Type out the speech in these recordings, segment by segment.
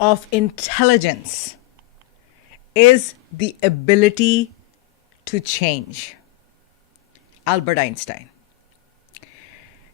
of intelligence is the ability to change. Albert Einstein.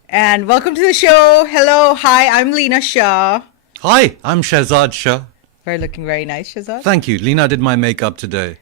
And welcome to the show. Hello, hi, I'm Leena Shah. Hi, I'm Schehzad Shah. Very looking very nice, Shehzad. Thank you. Leena did my makeup today.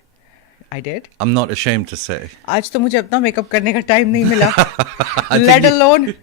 I did. I'm not ashamed to say. आज तो मुझे अपना makeup करने का time नहीं मिला. Let alone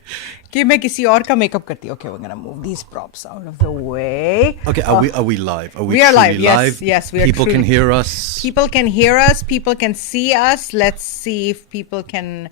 कि मैं किसी और का मेकअप करती. Okay, we're gonna move these props out of the way. Okay, are we live? We are live. Yes, we are. People can hear us. People can hear us. People can see us. Let's see if people can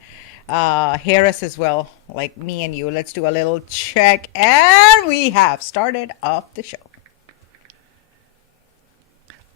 hear us as well, like me and you. Let's do a little check, and we have started off the show.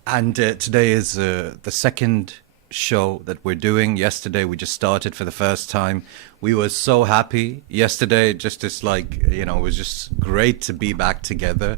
And today is the second show that we're doing. Yesterday we just started for the first time. We were so happy yesterday. Just as it was just great to be back together.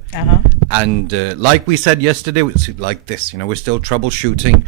And like we said yesterday, it's like this. We're still troubleshooting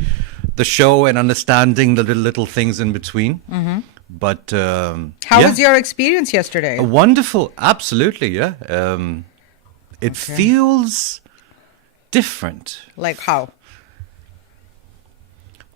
the show and understanding the little things in between. But how was your experience yesterday? Wonderful, absolutely, yeah. It feels different. Like how?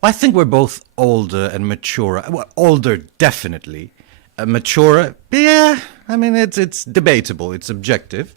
I think we're both older and mature. Well, older, definitely. Mature, yeah. I mean, it's debatable. It's objective.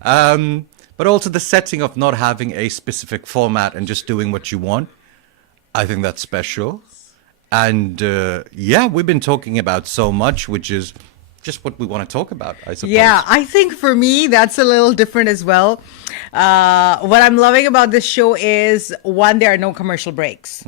But also the setting of not having a specific format and just doing what you want. I think that's special. And we've been talking about so much, which is just what we want to talk about, I suppose. Yeah, I think for me, that's a little different as well. What I'm loving about this show is, one, there are no commercial breaks.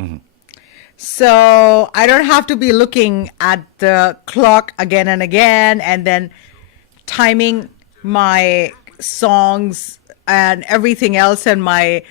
So I don't have to be looking at the clock again and again and then timing my songs and everything else and my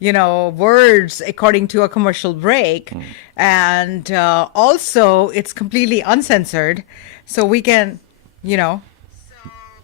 words according to a commercial break. And also it's completely uncensored. So we can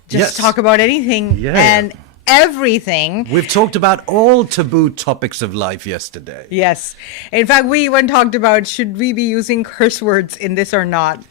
just talk about anything and everything. We've talked about all taboo topics of life yesterday. Yes. In fact, we even talked about, should we be using curse words in this or not?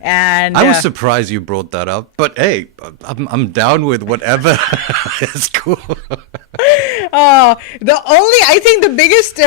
And I was surprised you brought that up, but hey, I'm down with whatever. It's cool. I think the biggest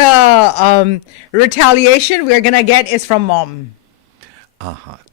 retaliation we're gonna get is from mom.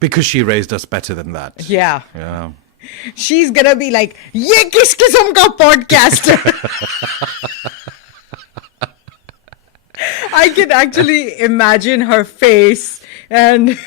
Because she raised us better than that. Yeah. Yeah. She's gonna be like, "Ye kis kisam ka podcast?" I can actually imagine her face and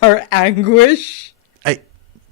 her anguish.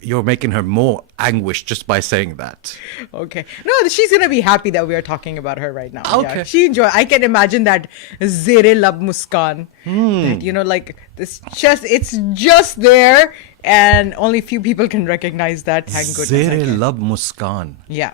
You're making her more anguished just by saying that. Okay. No, she's going to be happy that we are talking about her right now. Okay. Yeah, she enjoy. I can imagine that Zere Lab Muskan. That, it's just there and only few people can recognize that. Thank goodness. Zere Lab Muskan. Yeah.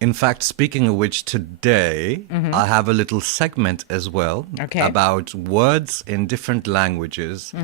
In fact, speaking of which, today I have a little segment as well about words in different languages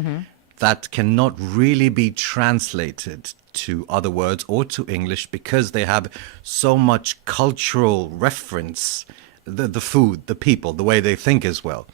that cannot really be translated to other words or to English because they have so much cultural reference, the food, the people, the way they think as well.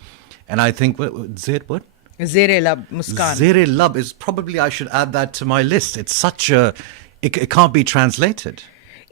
And I think, Zere Lab Muskan. Zere Lab is probably, I should add that to my list. It's such a, it can't be translated.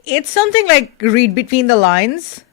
It's something like read between the lines.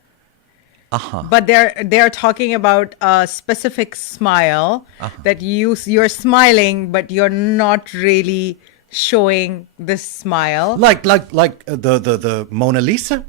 But they're talking about a specific smile that you're smiling, but you're not really showing this smile. Like the Mona Lisa?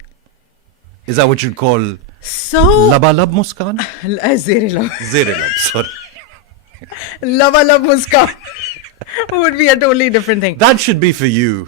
Is that what you'd call Laba Lab Muskan? Zere Lab. Zere Lab, sorry. Laba Lab Muskan would be a totally different thing. That should be for you.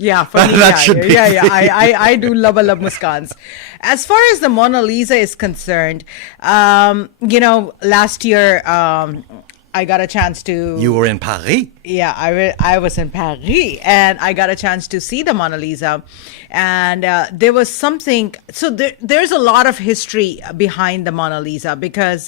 Yeah, for me, I do love muskans. As far as the Mona Lisa is concerned, last year I got a chance to. You were in Paris. Yeah, I was in Paris, and I got a chance to see the Mona Lisa, and there was something. So there's a lot of history behind the Mona Lisa because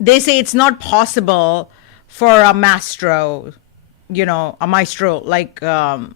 they say it's not possible for a maestro like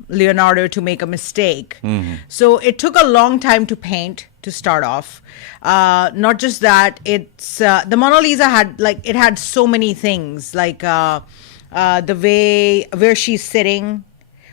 Leonardo to make a mistake. So it took a long time to paint to start off. Not just that, it's the Mona Lisa had so many things, like the way where she's sitting,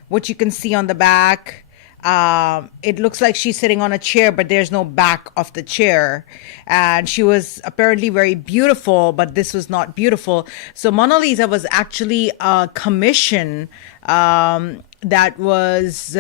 what you can see on the back, It looks like she's sitting on a chair, but there's no back of the chair. And she was apparently very beautiful, but this was not beautiful. So Mona Lisa was actually a commission that was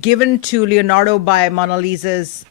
given to Leonardo by Mona Lisa's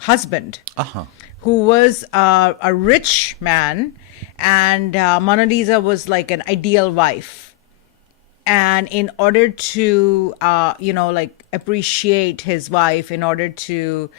husband, who was a rich man, and Mona Lisa was like an ideal wife. And in order to, like appreciate his wife, in order to,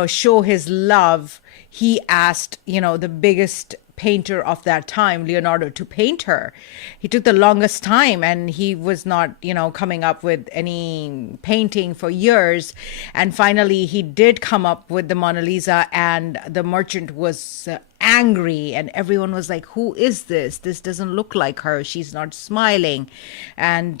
show his love, he asked, the biggest painter of that time, Leonardo, to paint her. He took the longest time, and he was not, coming up with any painting for years. And finally, he did come up with the Mona Lisa, and the merchant was angry, and everyone was like, who is this? This doesn't look like her. She's not smiling. And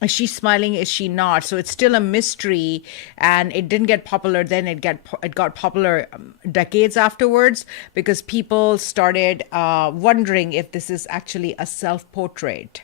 is she smiling? Is she not? So it's still a mystery, and it didn't get popular then. It got popular decades afterwards, because people started wondering if this is actually a self-portrait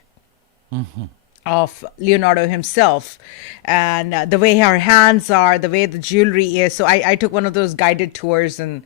of Leonardo himself, and the way her hands are, the way the jewelry is. So I took one of those guided tours, and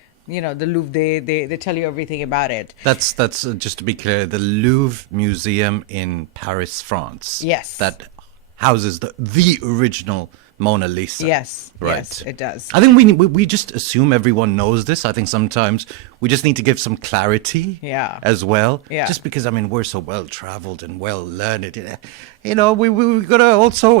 the Louvre, they tell you everything about it. That's just to be clear, the Louvre Museum in Paris, France. Yes. That houses the original Mona Lisa. Yes. Right. Yes, it does. I think we just assume everyone knows this. I think sometimes we just need to give some clarity as well. Yeah. Just because, we're so well-traveled and well-learned. We've got to also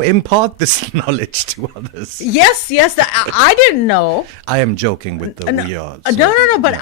impart this knowledge to others. Yes. I didn't know. I am joking with the we are. So, No. But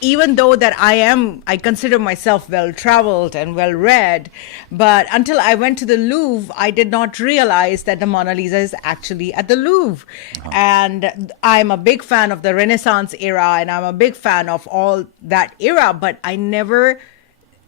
even though that I consider myself well-traveled and well-read, but until I went to the Louvre, I did not realize that the Mona Lisa is actually at the Louvre. And I'm a big fan of the Renaissance era, and I'm a big fan of all that era, but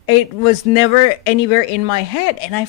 it was never anywhere in my head. And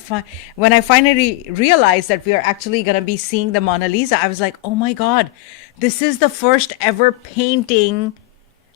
when I finally realized that we are actually going to be seeing the Mona Lisa, I was like, oh my God, this is the first ever painting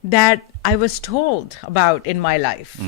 that I was told about in my life.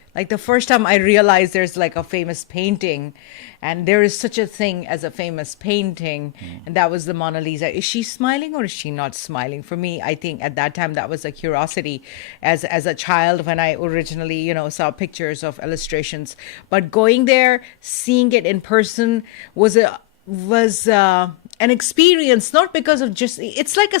Like the first time I realized there's like a famous painting, and there is such a thing as a famous painting, and that was the Mona Lisa. Is she smiling or is she not smiling? For me, I think at that time that was a curiosity as a child when I originally, saw pictures of illustrations. But going there, seeing it in person was an experience, not because of just, it's like a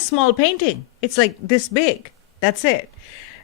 small painting. It's like this big. That's it.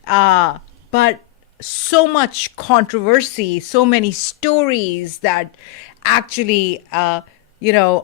But so much controversy, so many stories that actually, are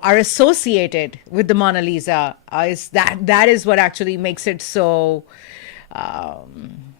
associated with the Mona Lisa. That is what actually makes it so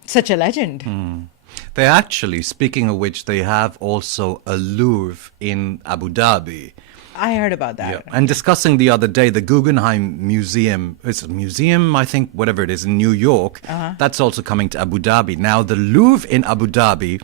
such a legend. They actually, speaking of which, they have also a Louvre in Abu Dhabi. I heard about that. Yeah. And discussing the other day, the Guggenheim Museum, it's a museum, I think, whatever it is, in New York, that's also coming to Abu Dhabi. Now, the Louvre in Abu Dhabi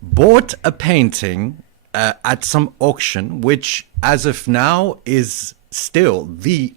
bought a painting at some auction, which, as of now, is still the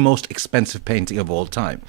most expensive painting of all time.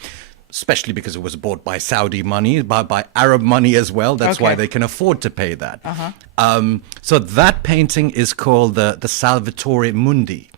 Especially because it was bought by Saudi money, by Arab money as well. That's why they can afford to pay that. So that painting is called the Salvatore Mundi.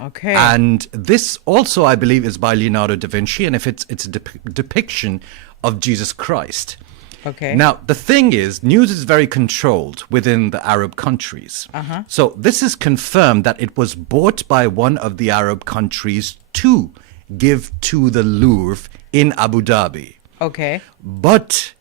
Okay. And this also, I believe, is by Leonardo da Vinci, and if it's a depiction of Jesus Christ. Okay. Now, the thing is, news is very controlled within the Arab countries. So this is confirmed that it was bought by one of the Arab countries to give to the Louvre in Abu Dhabi. Okay. But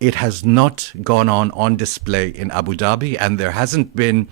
it has not gone on display in Abu Dhabi, and there hasn't been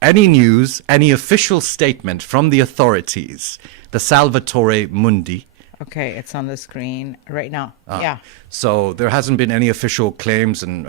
any news, any official statement from the authorities. The Salvatore Mundi. Okay, it's on the screen right now. Yeah. So there hasn't been any official claims, and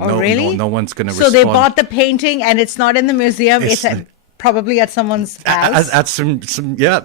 really? no one's going to respond. So they bought the painting, and it's not in the museum. It's probably at someone's house. At some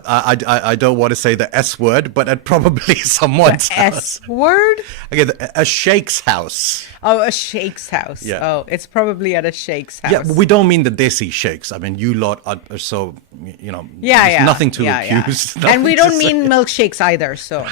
I don't want to say the S word, but at probably someone's house. S word? Okay, a sheikh's house. Oh, a sheikh's house. Yeah. Oh, it's probably at a sheikh's house. Yeah, but we don't mean the desi sheikhs. I mean, you lot are so, there's nothing to accuse. Yeah. And we don't mean milkshakes either, so.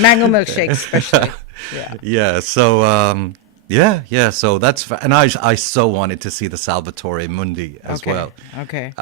Mango milkshakes, especially. Yeah. Yeah, so... so that's, and I so wanted to see the Salvatore Mundi as well. Okay.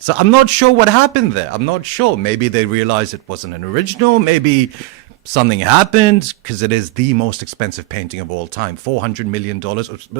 So I'm not sure what happened there. I'm not sure. Maybe they realized it wasn't an original. Maybe something happened, because it is the most expensive painting of all time. $400 million.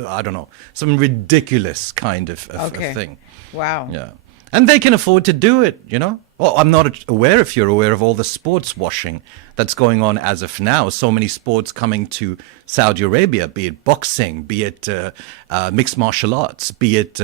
I don't know. Some ridiculous kind of thing. Wow. Yeah. And they can afford to do it, you know? Well, I'm not aware if you're aware of all the sports washing that's going on as of now. So many sports coming to Saudi Arabia, be it boxing, be it mixed martial arts, be it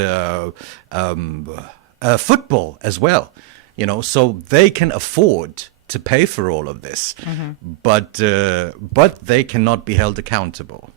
football as well. You know, so they can afford to pay for all of this, but they cannot be held accountable.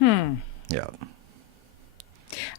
Yeah.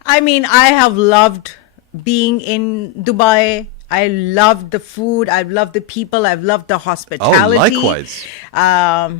I mean, I have loved being in Dubai. I loved the food. I've loved the people. I've loved the hospitality. Oh, likewise. I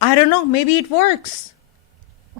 don't know. Maybe it works.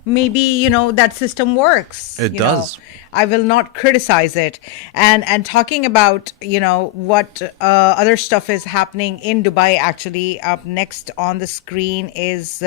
Maybe, you know, that system works. It does. I will not criticize it. And talking about, you know, what other stuff is happening in Dubai, actually, up next on the screen is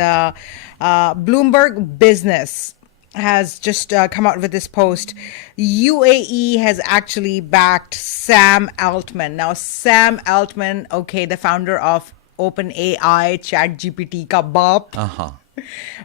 Bloomberg Business has just come out with this post. UAE has actually backed Sam Altman. Now, Sam Altman, okay, the founder of OpenAI, ChatGPT ka baap.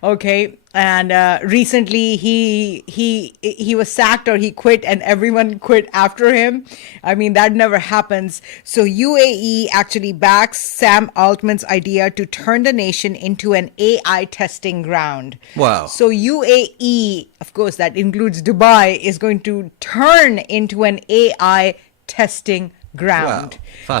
Okay, and recently he was sacked, or he quit, and everyone quit after him. I mean, that never happens. So UAE actually backs Sam Altman's idea to turn the nation into an AI testing ground. Wow. So UAE, of course, that includes Dubai, is going to turn into an AI testing ground. Wow.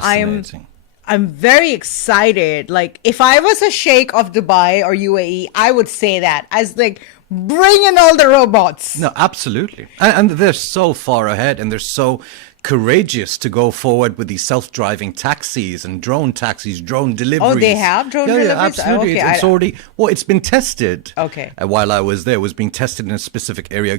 Fascinating. I'm very excited. Like, if I was a sheikh of Dubai or UAE, I would say that. As like, bring in all the robots. No, absolutely. And they're so far ahead, and they're so courageous to go forward with these self-driving taxis and drone taxis, drone deliveries. Oh, they have drone deliveries? Yeah, absolutely. Okay, it's already, well, it's been tested. Okay. While I was there, it was being tested in a specific area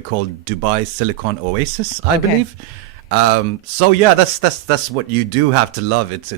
called Dubai Silicon Oasis, I believe. So yeah, that's what you do have to love. It's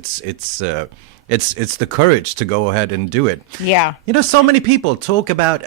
the courage to go ahead and do it. Yeah. You know, so many people talk about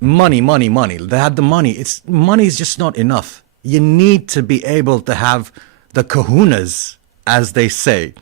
money. They had the money. Money is just not enough. You need to be able to have the kahunas, as they say,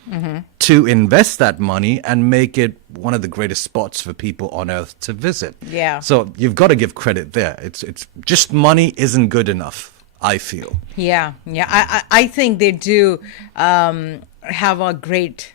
to invest that money and make it one of the greatest spots for people on earth to visit. Yeah. So you've got to give credit there. It's just money isn't good enough, I feel. Yeah. I think they do have a great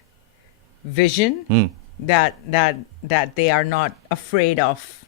vision that they are not afraid of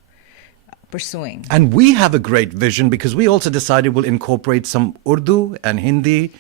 pursuing. And we have a great vision, because we also decided we'll incorporate some Urdu and Hindi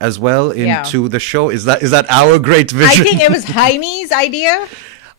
as well into the show. Is that our great vision? I think it was Jaime's idea.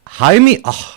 Jaime, oh,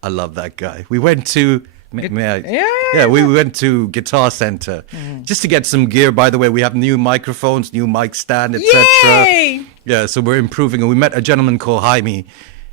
I love that guy. We went to we went to Guitar Center just to get some gear. By the way, we have new microphones, new mic stand, etc. Yay! Yeah, so we're improving. And we met a gentleman called Jaime.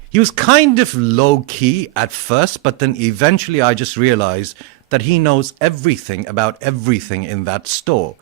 He was kind of low-key at first, but then eventually I just realized that he knows everything about everything in that store.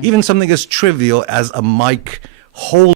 Even something as trivial as a mic holder.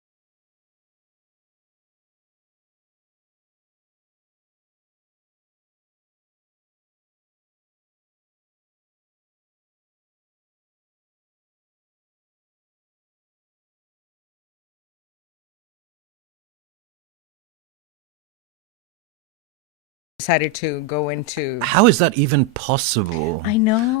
Decided to go into. How is that even possible? I know.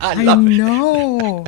I know.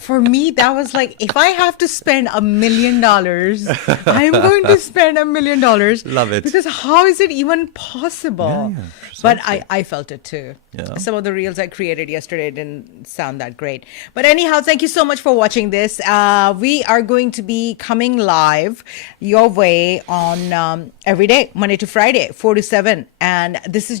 For me, that was like, if I have to spend $1 million, I'm going to spend $1 million. Love it. Because how is it even possible? Yeah, but precisely. I felt it too. Yeah. Some of the reels I created yesterday didn't sound that great. But anyhow, thank you so much for watching this. We are going to be coming live your way on every day, Monday to Friday, 4 to 7. And this is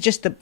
just the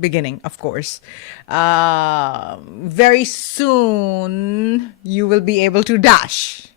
beginning, of course. Very soon you will be able to dash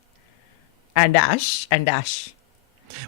and dash and dash.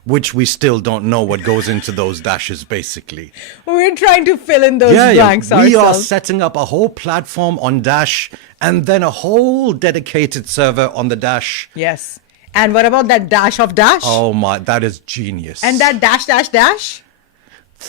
which we still don't know what goes into those dashes, basically. We're trying to fill in those blanks we are ourselves. setting up a whole platform on Dash and then a whole dedicated server on the Dash. Yes. And what about that dash of dash? Oh my, that is genius. And that dash, dash, dash?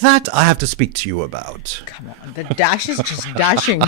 That I have to speak to you about. Come on, the dash is just dashing.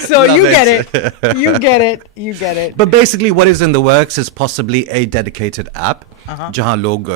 So Love you it. get it. You get it. You get it. But basically what is in the works is possibly a dedicated app jahan log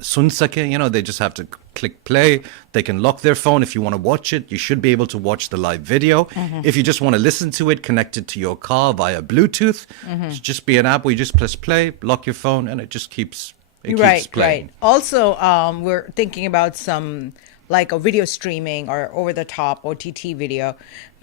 sun sake, they just have to click play. They can lock their phone. If you want to watch it, you should be able to watch the live video. If you just want to listen to it, connect it to your car via Bluetooth. It's just be an app where you just press play, lock your phone, and it just keeps Right. playing. Also, we're thinking about some like a video streaming or over the top OTT video,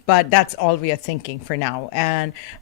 but that's all we are thinking for now.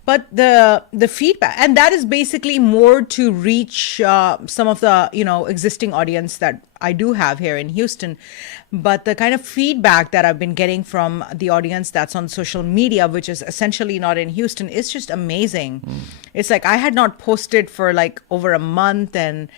But the feedback, and that is basically more to reach some of the existing audience that I do have here in Houston. But the kind of feedback that I've been getting from the audience that's on social media, which is essentially not in Houston, is just amazing. It's like I had not posted for like over a month, and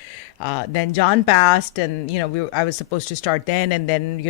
then John passed, and I was supposed to start then, and then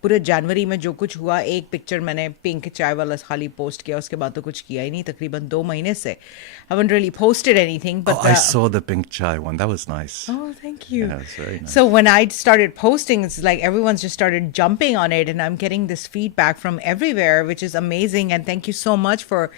पूरे जनवरी में जो कुछ हुआ, एक picture मैंने pink चाय वाला खाली पोस्ट किया, उसके बाद तो कुछ किया ही नहीं तकरीबन 2 महीने से. I haven't really posted anything, but I saw the pink chai one. That was nice. Oh, thank you. Yeah, it was very nice. So when I started posting, it's like everyone's just started jumping on it, and I'm getting this feedback from everywhere, which is amazing. And thank you so much for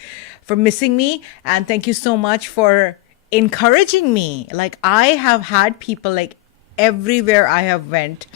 missing me, and thank you so much for encouraging me. Like I have had people like everywhere I have went.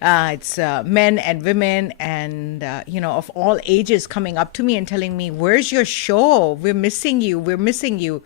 It's men and women and of all ages coming up to me and telling me, "Where's your show? We're missing you. We're missing you."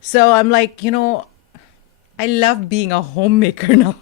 So I'm like, I love being a homemaker now.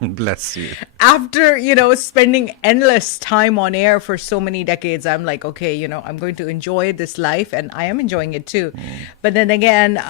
Bless you. After, spending endless time on air for so many decades, I'm like, okay, I'm going to enjoy this life, and I am enjoying it too. But then again,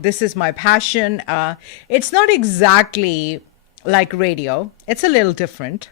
this is my passion. It's not exactly like radio. It's a little different.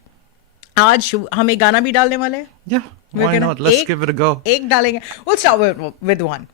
आज हम एक गाना भी डालने वाले हैं? Yeah, why not? Let's give it a go. एक डालेंगे. We'll start with one.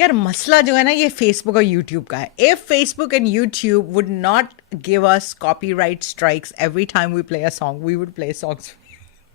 यार मसला जो है ना ये Facebook और YouTube का है. If Facebook and YouTube would not give us copyright strikes every time we play a song, we would play songs.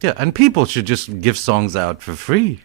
Yeah, and people should just give songs out for free.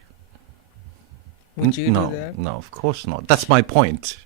Would you no, do that? No, of course not. That's my point.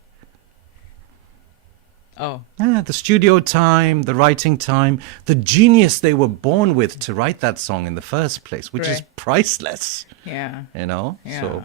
Oh. Yeah, the studio time, the writing time, the genius they were born with to write that song in the first place, which is Right. priceless. Yeah. Yeah. So.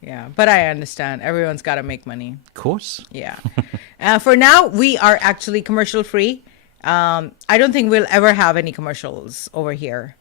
Yeah, but I understand. Everyone's got to make money. Of course. Yeah. For now, we are actually commercial free. I don't think we'll ever have any commercials over here.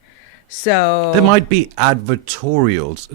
So There might be advertorials,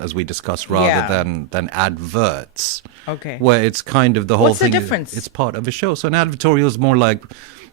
as we discussed, rather than adverts. Okay. Where it's kind of the whole What's the thing. difference? It's part of a show. So an advertorial is more like,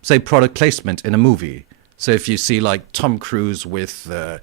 say, product placement in a movie. So if you see like Tom Cruise with a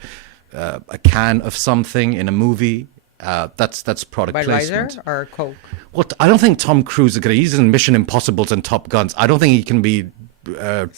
can of something in a movie, that's product placement. Budweiser or Coke? What? I don't think Tom Cruise is gonna. He's in Mission Impossibles and Top Guns. I don't think he can be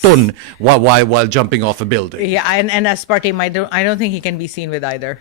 done while jumping off a building. Yeah, and aspartame, I don't think he can be seen with either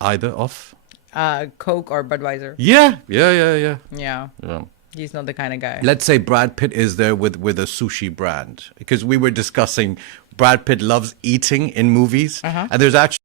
Either of. Coke or Budweiser. Yeah. Yeah. He's not the kind of guy. Let's say Brad Pitt is there with a sushi brand, because we were discussing Brad Pitt loves eating in movies, and there's actually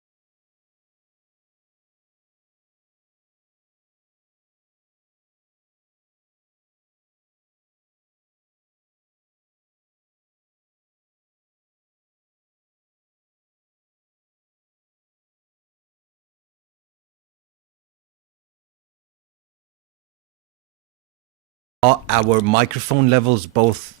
Are our microphone levels both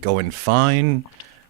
going fine?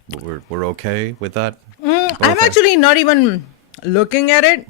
We're okay with that? I'm actually not even looking at it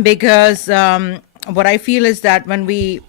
because what I feel is that when we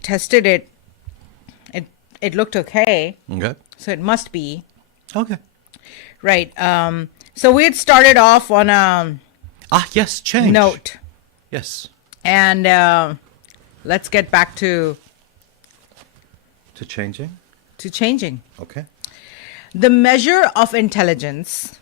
tested it, it looked okay. Okay. So it must be. Okay. Right. So we had started off on a Yes, change. note. Yes. And let's get back to changing? changing. Okay. The measure of intelligence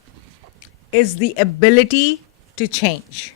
is the ability to change.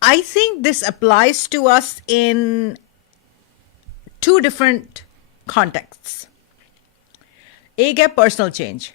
I think this applies to us in two different contexts. एक है personal change.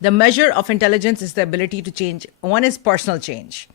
The measure of intelligence is the ability to change. One is personal change.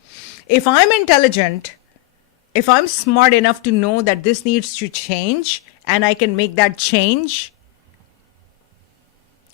If I'm intelligent, if I'm smart enough to know that this needs to change and I can make that change,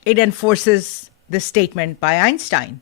it enforces the statement by Einstein.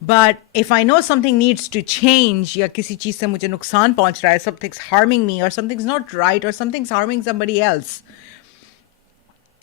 But if I know something needs to change, या किसी चीज से मुझे नुकसान पहुंच रहा है, something's harming me or something's not right or something's harming somebody else,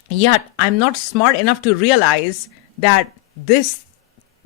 yet I'm not smart enough to realize that this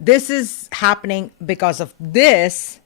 is happening because of this,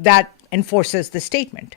that enforces the statement.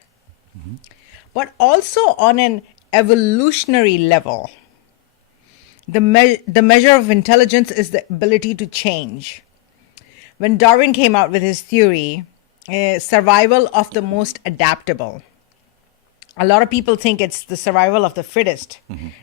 But also on an evolutionary level, the measure of intelligence is the ability to change. When Darwin came out with his theory, survival of the most adaptable, a lot of people think it's the survival of the fittest.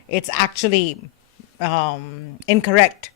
It's actually incorrect.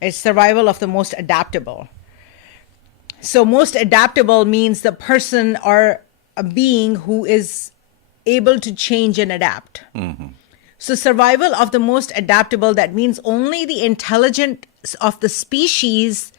It's survival of the most adaptable. So most adaptable means the person or a being who is able to change and adapt. So survival of the most adaptable, that means only the intelligent of the species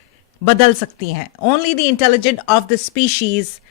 बदल सकती हैं. Only the intelligent of the species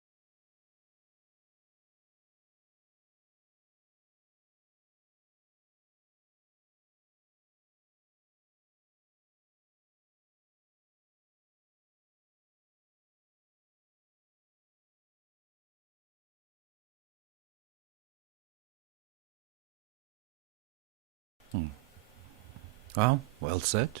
Well said.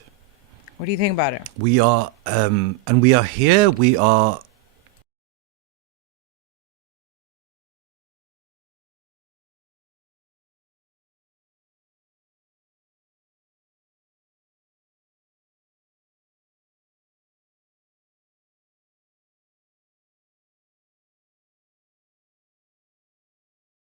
What do you think about it? We are, and we are here, we are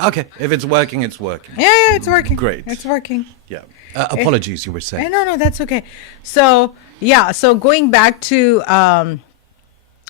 Okay, if it's working, it's working. Yeah, it's working. Great. It's working. Yeah. Apologies, you were saying. No, that's okay. So, yeah, so going back to, there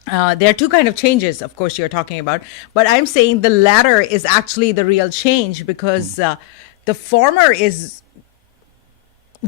are two kind of changes, of course, you're talking about, but I'm saying the latter is actually the real change because the former is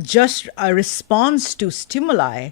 just a response to stimuli.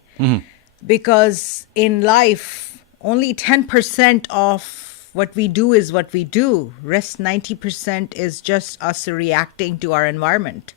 Because in life, only 10% of what we do is what we do. Rest 90% is just us reacting to our environment.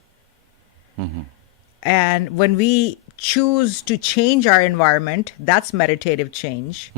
And when we choose to change our environment, that's meditative change.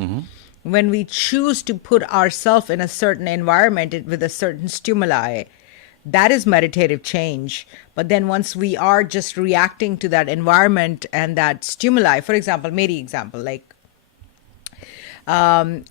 When we choose to put ourselves in a certain environment with a certain stimuli, that is meditative change. But then once we are just reacting to that environment and that stimuli, for example, मेरी example, like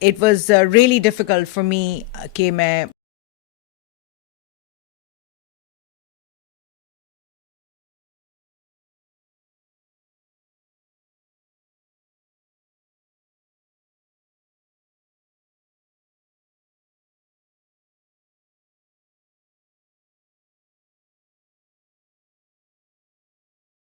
it was really difficult for me कि मैं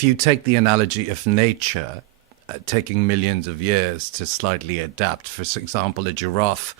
If you take the analogy of nature, taking millions of years to slightly adapt, for example, a giraffe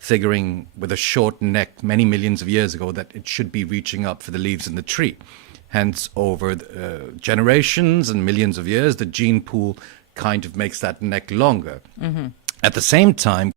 figuring with a short neck many millions of years ago that it should be reaching up for the leaves in the tree. Hence, over generations and millions of years, the gene pool kind of makes that neck longer. At the same time,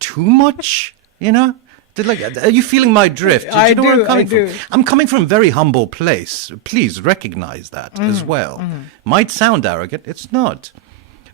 too much, you know? Like, are you feeling my drift? Do you know where I'm coming from? I'm coming from a very humble place. Please recognize that as well. Might sound arrogant, it's not.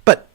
But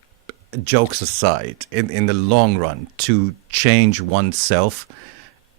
jokes aside, in the long run, to change oneself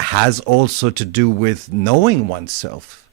has also to do with knowing oneself.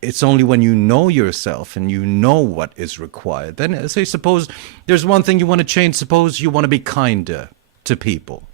It's only when you know yourself and you know what is required. Then, say, suppose there's one thing you want to change. Suppose you want to be kinder to people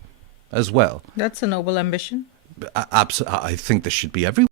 as well. That's a noble ambition. I think there should be every.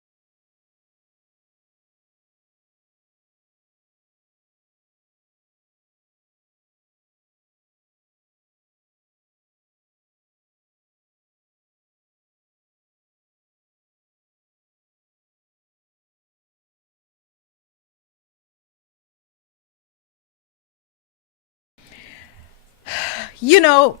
You know,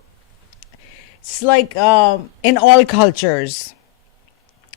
it's like in all cultures,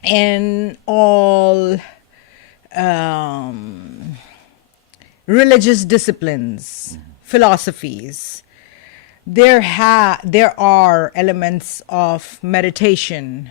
in all religious disciplines, philosophies, there are elements of meditation.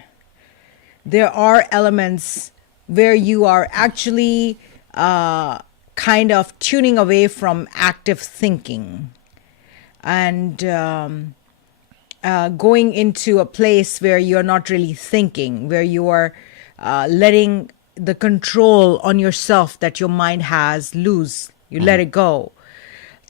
There are elements where you are actually kind of tuning away from active thinking and going into a place where you're not really thinking, where you are letting the control on yourself that your mind has loose. You let it go.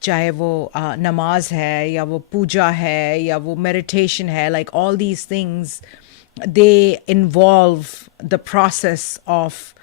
चाहे वो नमाज है या वो पूजा है या वो meditation है, like all these things, they involve the process of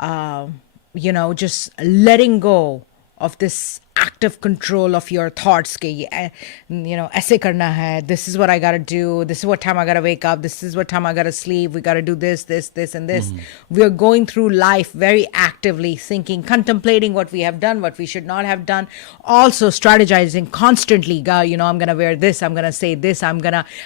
just letting go of this active control of your thoughts ke aise karna hai, this is what I got to do, this is what time I got to wake up, this is what time I got to sleep, we got to do this and this. We're going through life very actively thinking, contemplating what we have done, what we should not have done, also strategizing constantly. I'm going to wear this, I'm going to say this, I'm going to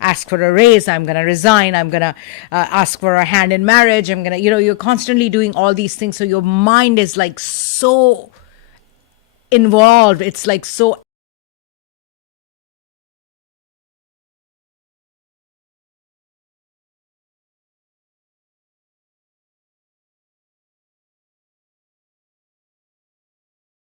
ask for a raise, I'm going to resign, I'm going to ask for a hand in marriage, I'm going to you're constantly doing all these things, so your mind is like so involved. It's like so.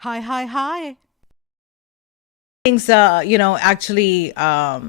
Hi, hi, hi. Things, actually are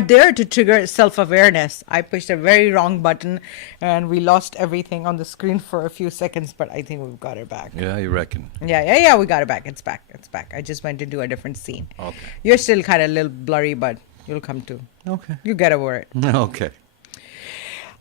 there to trigger self awareness. I pushed a very wrong button and we lost everything on the screen for a few seconds, but I think we've got it back. Yeah, you reckon? Yeah, we got it back. It's back. It's back. I just went into a different scene. Okay. You're still kind of a little blurry, but you'll come to. Okay. You get over it. Okay.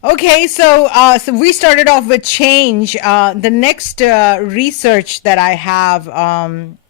Okay, so we started off with change. The next research that I have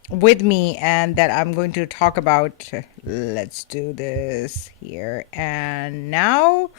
with me and that I'm going to talk about. Let's do this here and now.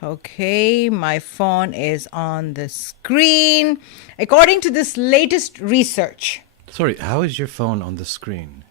Okay, my phone is on the screen. According to this latest research. Sorry, how is your phone on the screen?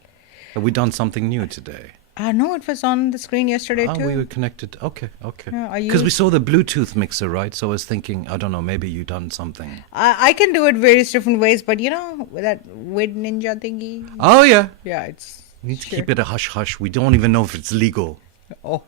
Have we done something new today? No, it was on the screen yesterday too. We were connected. Okay. Yeah, Because we saw the Bluetooth mixer, right? So I was thinking, I don't know, maybe you done something. I can do it various different ways, but with that weird ninja thingy. Oh, yeah. Yeah, it's. We need to keep it a hush-hush. We don't even know if it's legal. Oh.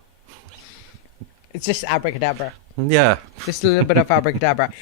It's just abracadabra. Yeah. Just a little bit of abracadabra.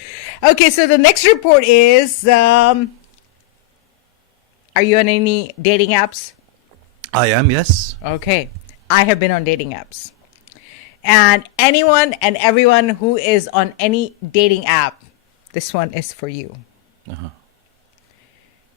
Okay, so the next report is, are you on any dating apps? I am, yes. Okay. I have been on dating apps. And anyone and everyone who is on any dating app, this one is for you.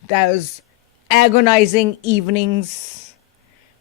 Those agonizing evenings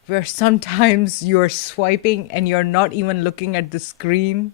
where sometimes you're swiping and you're not even looking at the screen.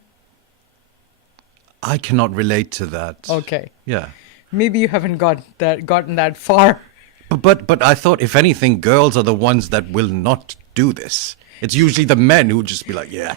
I cannot relate to that. Okay. Yeah. Maybe you haven't gotten that far. But I thought, if anything, girls are the ones that will not do this. It's usually the men who just be like, yeah,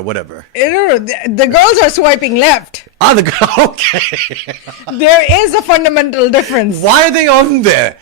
whatever. No, the girls are swiping left. Ah, the girl, okay. There is a fundamental difference. Why are they on there?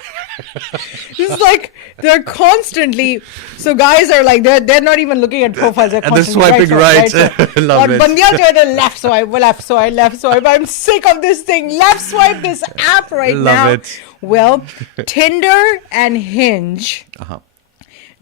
It's like they're constantly. So guys are like they're not even looking at profiles. They're And they're constantly swiping right. Love it. Bandiya to left swipe, left swipe, left swipe. I'm sick of this thing. Left swipe this app right now. Love it. Well, Tinder and Hinge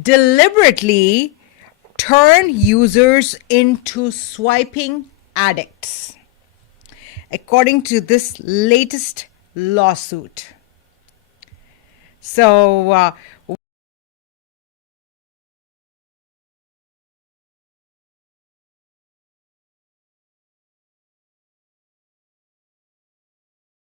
deliberately turn users into swiping addicts, according to this latest lawsuit. So,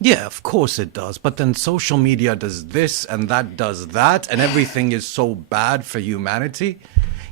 Yeah, of course it does. But then social media does this and that does that, and everything is so bad for humanity.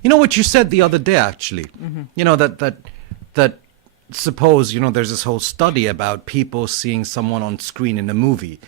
You know what you said the other day, actually. You know that suppose there's this whole study about people seeing someone on screen in a movie.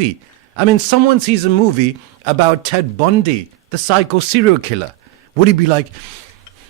I mean, someone sees a movie about Ted Bundy, the psycho serial killer. Would he be like,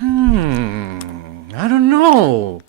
I don't know.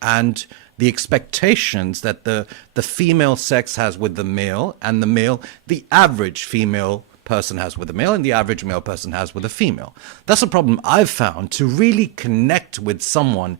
And the expectations that the female sex has with the male, and the average female person has with the male, and the average male person has with a female. That's a problem I've found. To really connect with someone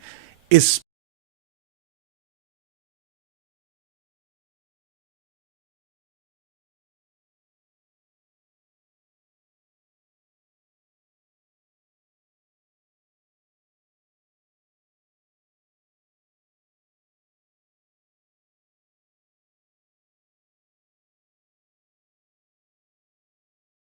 is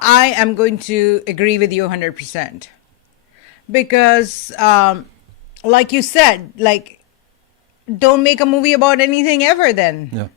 I am going to agree with you 100% because, like you said, like, don't make a movie about anything ever then. Yeah.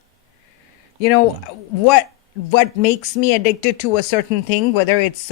You know, what makes me addicted to a certain thing, whether it's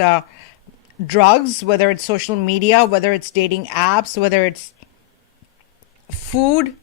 drugs, whether it's social media, whether it's dating apps, whether it's food,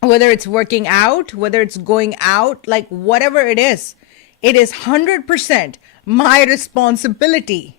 whether it's working out, whether it's going out, like whatever it is 100% my responsibility.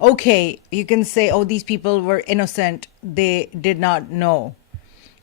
Okay, you can say, oh, these people were innocent, they did not know.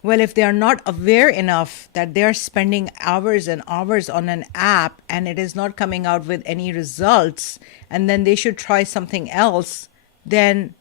Well, if they are not aware enough that they're spending hours and hours on an app and it is not coming out with any results, and then they should try something else, then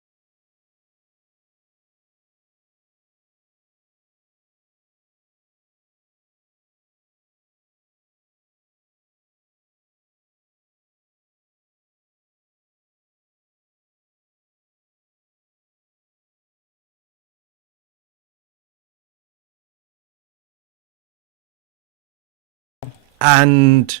And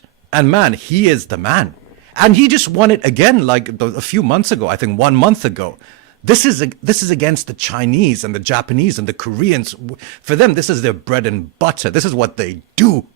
man, he is the man. And he just won it again, like a few months ago, I think 1 month ago. This is against the Chinese and the Japanese and the Koreans. For them, this is their bread and butter. This is what they do,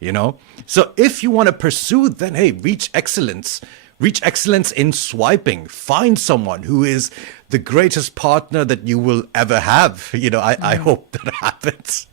you know? So if you want to pursue, then hey, reach excellence. Reach excellence in swiping. Find someone who is the greatest partner that you will ever have. You know, I hope that happens.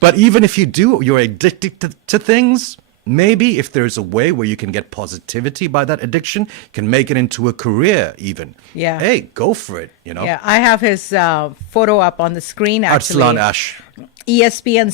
But even if you do, you're addicted to things. Maybe if there's a way where you can get positivity by that addiction, you can make it into a career even. Yeah. Hey, go for it, you know? Yeah, I have his photo up on the screen, actually. Arslan Ash. ESPN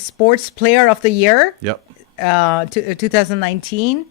Sports Player of the Year. Yep. 2019.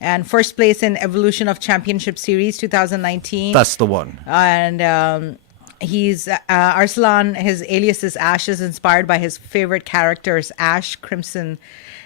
And first place in Evolution of Championship Series 2019. That's the one. And he's Arslan, his alias is Ash, is inspired by his favorite characters, Ash Crimson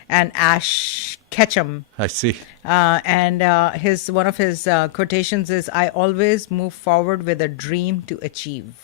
and Ash Ketchum. I see. And one of his quotations is, "I always move forward with a dream to achieve."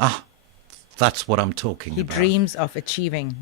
Ah, that's what I'm talking He about. dreams of achieving.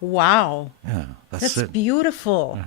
Wow. Yeah, That's it. beautiful.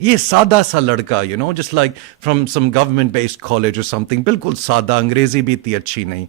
ये सादा सा लड़का, you know, just like from some government-based college or something. बिल्कुल सादा, अंग्रेजी भी इतनी अच्छी नहीं.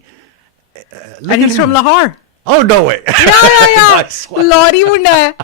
And he's from Lahore. Oh, no way. Yeah. Nice one. Lorry wunda.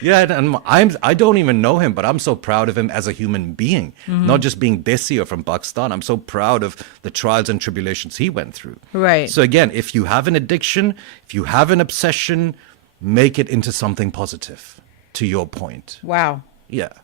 Yeah, and I don't even know him, but I'm so proud of him as a human being. Not just being Desi or from Pakistan. I'm so proud of the trials and tribulations he went through. Right. So again, if you have an addiction, if you have an obsession, make it into something positive, to your point. Wow. Yeah,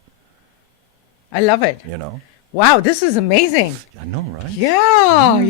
I love it. you know. Wow, this is amazing. I know, right? Yeah.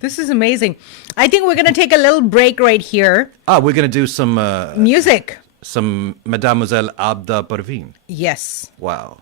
This is amazing. I think we're going to take a little break right here. We're going to do some Music. Mademoiselle Abda Parveen. Yes. Wow.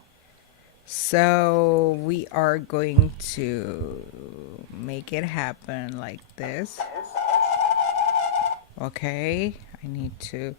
So we are going to make it happen like this. Okay. I need to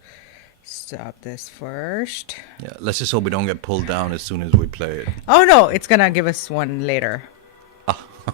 stop this first. Yeah, let's just hope we don't get pulled down as soon as we play it. Oh, no. It's going to give us one later.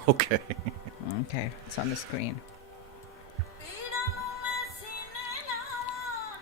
Okay. Okay. It's on the screen.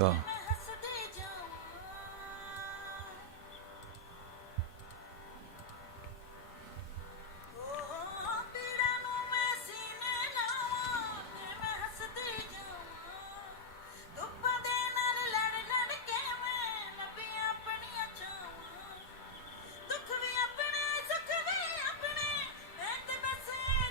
Oh.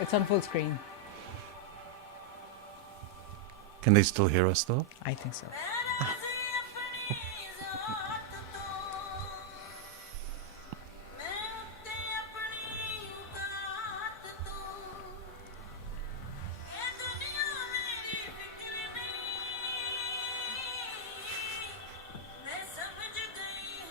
It's on full screen. Can they still hear us though? I think so.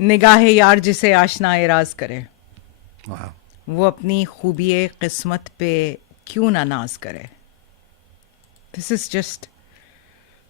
निगाहे यार जिसे आशनाए राज करे, Wow. वो अपनी खूबिए किस्मत पे क्यों ना नाज करे. This is just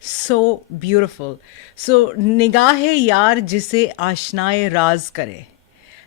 so beautiful. So, nigahe yaar jise ashnaye raz kare.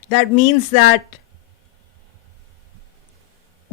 That means that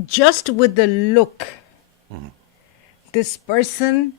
just with the look, this person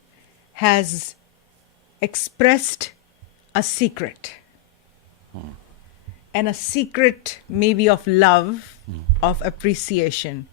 has expressed a secret. And a secret maybe of love, of appreciation.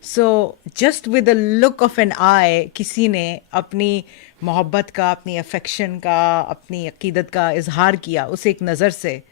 So just with the look of an eye, किसी ने अपनी मोहब्बत का, अपनी affection का, अपनी अकीदत का इजहार किया उस एक नज़र से,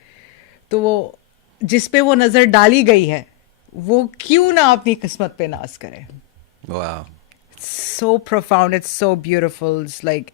तो वो जिस पे वो नज़र डाली गई है वो क्यों ना अपनी किस्मत पे नाज करे. Wow. It's so profound, it's so beautiful. It's like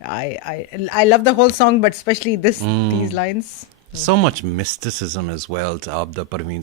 I love the whole song, but especially these lines. So much mysticism as well to Abda Parveen.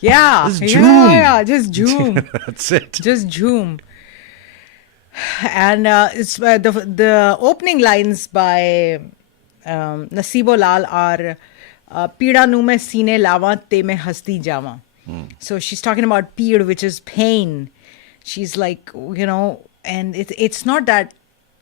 Yeah, Just yeah, Joom. yeah, just zoom. That's it. Just zoom. And it's the opening lines by Nasibo Lal are Pida nu mein sine lawa te mein hasti jawa. So she's talking about peed, which is pain. She's like, and it's not that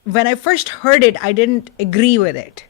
when I first heard it, I didn't agree with it.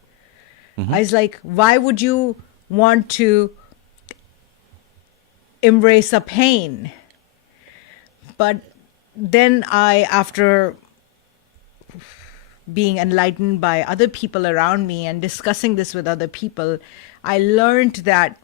I was like, why would you want to embrace a pain? But then after being enlightened by other people around me and discussing this with other people, I learned that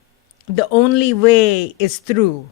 the only way is through.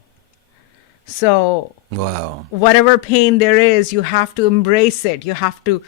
So, Wow. whatever pain there is, you have to embrace it. You have to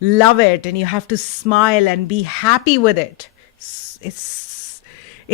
love it, and you have to smile and be happy with it. It's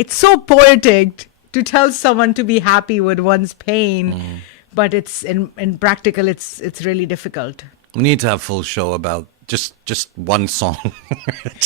so poetic to tell someone to be happy with one's pain, but it's in practical, it's really difficult. We need to have full show about just one song. Do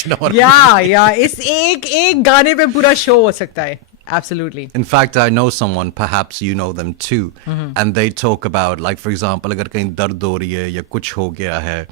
you know what Yeah. इस एक गाने पे पूरा show हो सकता है. Absolutely. In fact, I know someone, perhaps you know them too, and they talk about, like, for example, agar kahin dard ho rahi hai ya kuch ho gaya hai,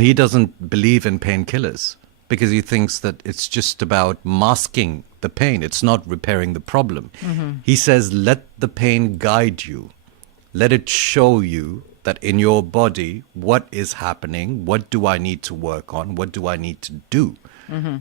he doesn't believe in painkillers because he thinks that it's just about masking the pain. It's not repairing the problem. He says, let the pain guide you. Let it show you that in your body, what is happening, what do I need to work on, what do I need to do.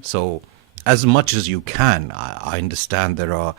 So as much as you can, I understand there are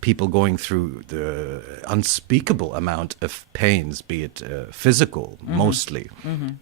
people going through the unspeakable amount of pains, be it physical mostly.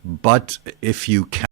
But if you can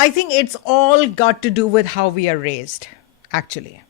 I think it's all got to do with how we are raised, actually.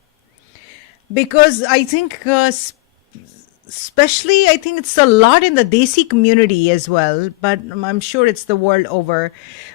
Because I think, especially, I think it's a lot in the Desi community as well, but I'm sure it's the world over,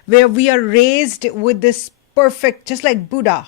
where we are raised with this perfect, just like Buddha,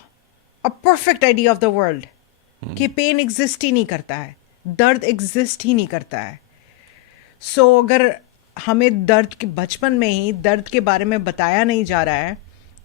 a perfect idea of the world. कि pen exist ही नहीं करता है, दर्द exist ही नहीं करता है. सो अगर हमें दर्द के बचपन में ही दर्द के बारे में बताया नहीं जा रहा है,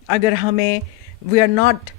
अगर हमें we are not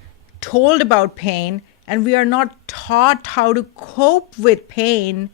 told about pain and we are not taught how to cope with pain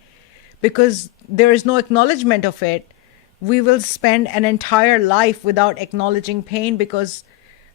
because there is no acknowledgement of it, we will spend an entire life without acknowledging pain. Because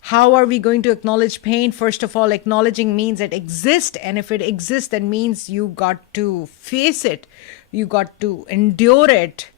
how are we going to acknowledge pain? First of all, acknowledging means it exists, and if it exists, that means you got to face it, you got to endure it,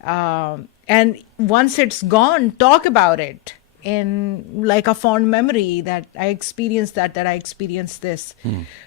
and once it's gone, talk about it in like a fond memory that I experienced that I experienced this.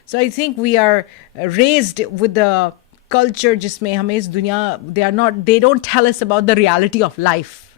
So I think we are raised with the culture जिसमें हमें इस दुनिया, they don't tell us about the reality of life.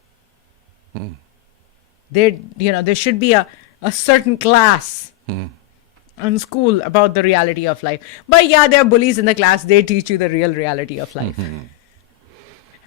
There should be a certain class in school about the reality of life. But yeah, there are bullies in the class. They teach you the real reality of life.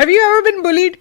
Have you ever been bullied?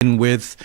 With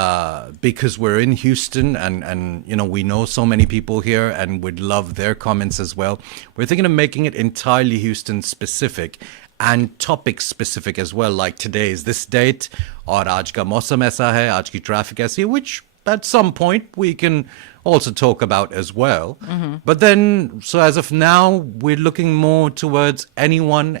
because we're in Houston and we know so many people here and would love their comments as well. We're thinking of making it entirely Houston specific and topic specific as well, like today's this date और आज का मौसम ऐसा है, आज की traffic ऐसी है, which at some point we can also talk about as well. But then, so as of now, we're looking more towards anyone,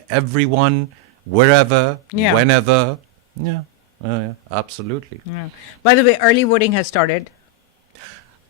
everyone, wherever, whenever. Yeah. Yeah, absolutely. Yeah. By the way, early voting has started.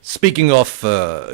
Speaking of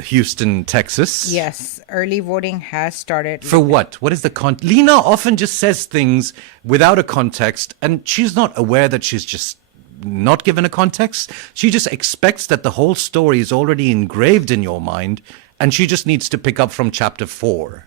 Houston, Texas. Yes, early voting has started. For what? What is the Leena often just says things without a context, and she's not aware that she's just not given a context. She just expects that the whole story is already engraved in your mind, and she just needs to pick up from chapter 4.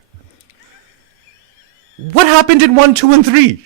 What happened in 1, 2, and 3?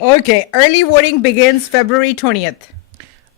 Okay, early voting begins February 20th.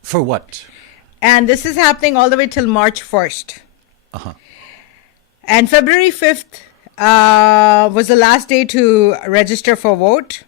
For what? And this is happening all the way till March 1st. And February 5th was the last day to register for vote.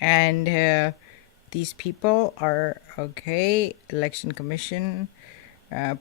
And these people are, okay, Election Commission,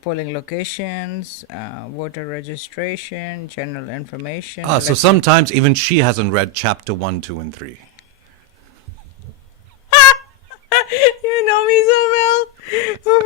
polling locations, voter registration, general information. So sometimes even she hasn't read chapter 1, 2, and 3. You know me so well. Oh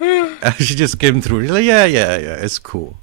my God. She just came through. She's like, yeah, it's cool.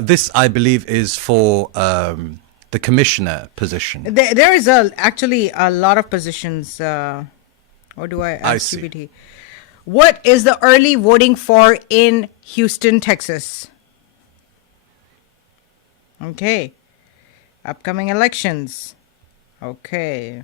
This, I believe, is for the commissioner position. There is actually a lot of positions. Or do I ask CBT? What is the early voting for in Houston, Texas? Okay. Upcoming elections. Okay.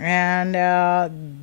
And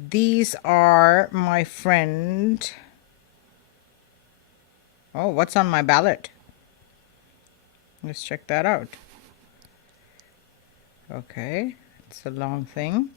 these are my friend. Oh, what's on my ballot? Let's check that out. Okay, it's a long thing.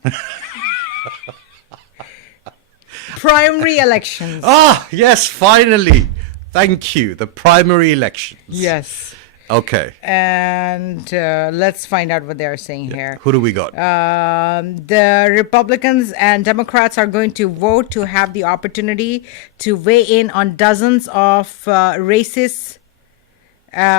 Primary elections. Ah, yes, finally. Thank you. The primary elections. Yes. Okay. And let's find out what they're saying here. Who do we got? The Republicans and Democrats are going to vote to have the opportunity to weigh in on dozens of races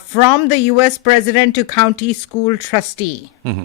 from the U.S. president to county school trustee. Mm-hmm.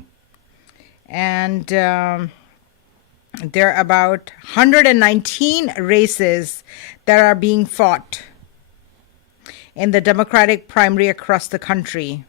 And there are about 119 races that are being fought in the Democratic primary across the country.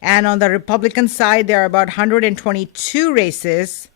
And on the Republican side, there are about 122 races,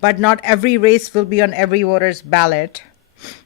but not every race will be on every voter's ballot.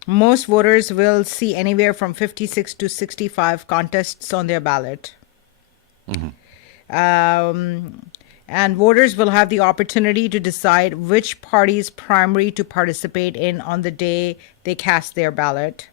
Most voters will see anywhere from 56 to 65 contests on their ballot. Mm-hmm. And voters will have the opportunity to decide which party's primary to participate in on the day they cast their ballot.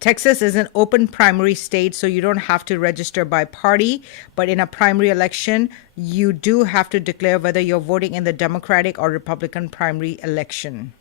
Texas is an open primary state, so you don't have to register by party, but in a primary election, you do have to declare whether you're voting in the Democratic or Republican primary election.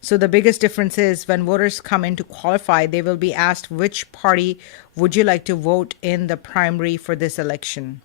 So the biggest difference is when voters come in to qualify, they will be asked which party would you like to vote in the primary for this election.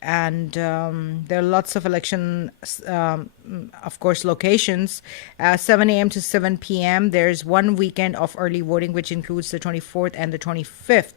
And there are lots of election, of course, locations. 7 a.m. to 7 p.m. There's one weekend of early voting, which includes the 24th and the 25th.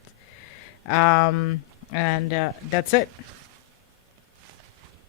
And that's it.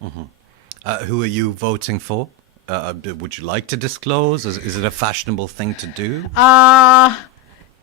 Mm-hmm. Who are you voting for? Would you like to disclose? Is it a fashionable thing to do?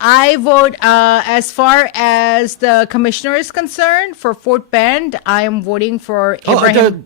I vote, as far as the commissioner is concerned, for Fort Bend, I am voting for Abraham.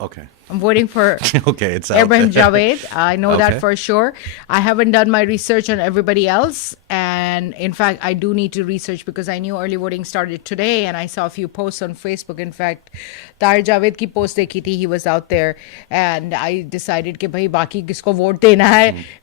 Okay. I'm voting for okay, it's out Abraham there. Javed. I know that for sure. I haven't done my research on everybody else. And in fact, I do need to research because I knew early voting started today and I saw a few posts on Facebook. In fact, Tahir Javed ki post dekhi thi, he was out there and I decided कि भाई बाकी किसको vote देना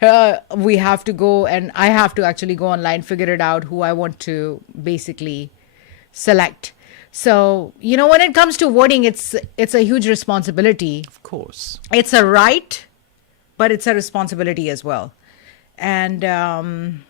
है. We have to go and I have to actually go online, figure it out who I want to basically select. So, you know, when it comes to voting, it's a huge responsibility. Of course. It's a right, but it's a responsibility as well. And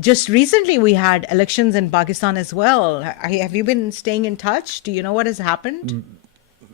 just recently we had elections in Pakistan as well. Have you been staying in touch? Do you know what has happened?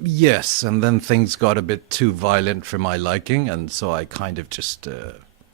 Yes, and then things got a bit too violent for my liking, and so I kind of just...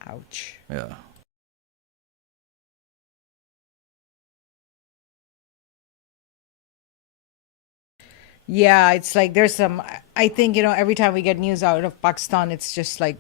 Ouch. Yeah. Yeah, it's like there's some, I think, you know, every time we get news out of Pakistan, it's just like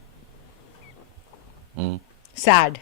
sad.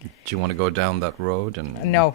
Do you want to go down that road? No.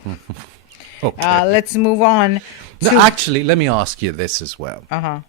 Okay. Let's move on. No, actually, let me ask you this as well. Uh-huh.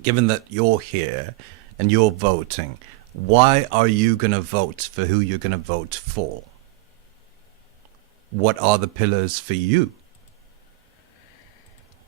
Given that you're here and you're voting, why are you going to vote for who you're going to vote for? What are the pillars for you?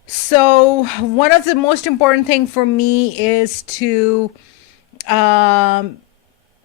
So one of the most important thing for me is to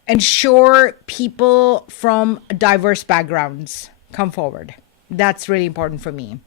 ensure people from diverse backgrounds come forward. That's really important for me.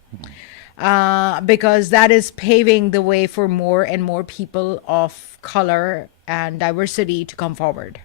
Because that is paving the way for more and more people of color and diversity to come forward.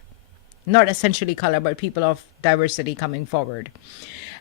Not essentially color, but people of diversity coming forward.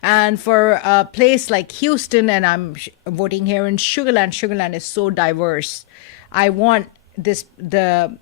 And for a place like Houston, and I'm voting here in Sugarland, Sugarland is so diverse. I want the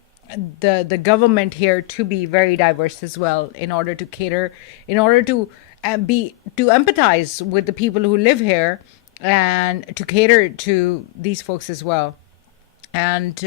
government here to be very diverse as well, in order to cater, in order to empathize with the people who live here, and to cater to these folks as well. And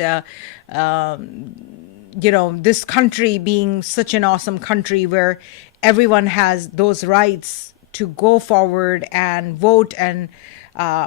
you know, this country being such an awesome country where everyone has those rights to go forward and vote and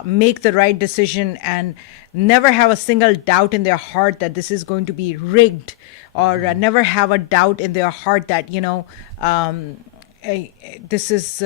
make the right decision and never have a single doubt in their heart that this is going to be rigged, or never have a doubt in their heart that, you know, this is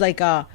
like a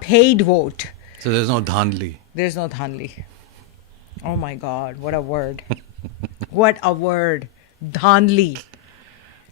paid vote. So there's no dhandli. There's no dhandli. Oh my God, what a word. What a word. Dhandli.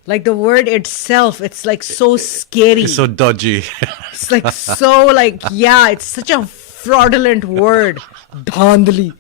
Like the word itself, it's like so scary. It's so dodgy. It's like so like, yeah, it's such a fraudulent word. Dhandli.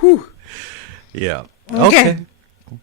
Whew. Yeah. Okay.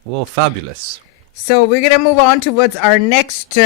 Well, fabulous. So we're going to move on towards our next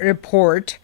report.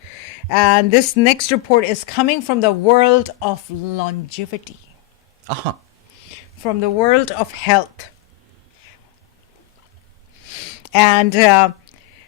And this next report is coming from the world of longevity. Uh-huh. From the world of health. And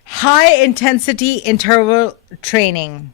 high intensity interval training.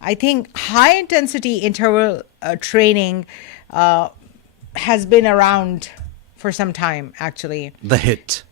I think high intensity interval training has been around for some time, actually. The HIT.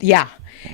Yeah.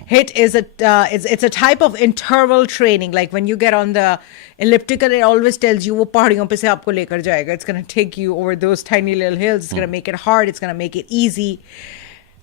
HIT is it's a type of interval training. Like when you get on the elliptical, it always tells you, wo pahadiyon pe se aapko lekar jayega. It's going to take you over those tiny little hills. It's going to make it hard. It's going to make it easy.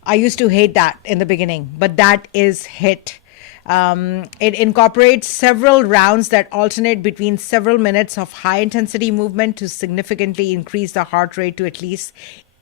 I used to hate that in the beginning, but that is HIT. It incorporates several rounds that alternate between several minutes of high intensity movement to significantly increase the heart rate to at least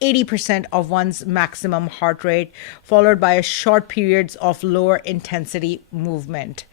80% of one's maximum heart rate, followed by a short periods of lower intensity movement.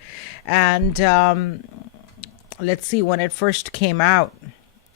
And let's see, when it first came out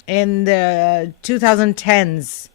in the 2010s,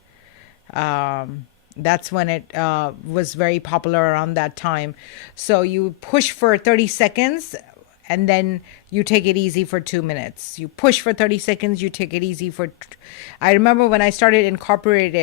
that's when it was very popular around that time. So you push for 30 seconds and then you take it easy for 2 minutes. You push for 30 seconds, you take it easy for... I remember when I started incorporating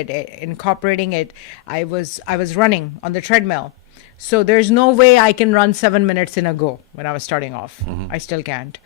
it, I was running on the treadmill. So there's no way I can run 7 minutes in a go when I was starting off. I still can't.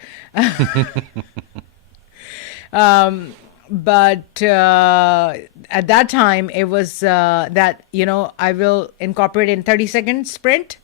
But at that time, it was that, I will incorporate in 30-second sprint,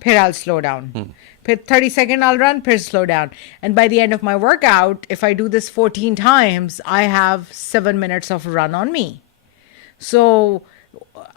phir I'll slow down. 30 second I'll run, phir slow down. And by the end of my workout, if I do this 14 times, I have 7 minutes of run on me. So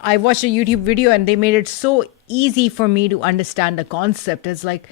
I watched a YouTube video and they made it so easy for me to understand the concept. It's like,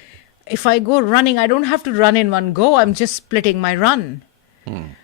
if I go running, I don't have to run in one go. I'm just splitting my run.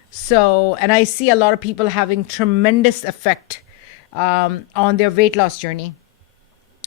So, and I see a lot of people having tremendous effect on their weight loss journey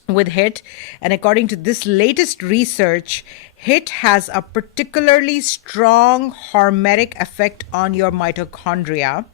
with HIT. And according to this latest research, HIT has a particularly strong hormetic effect on your mitochondria.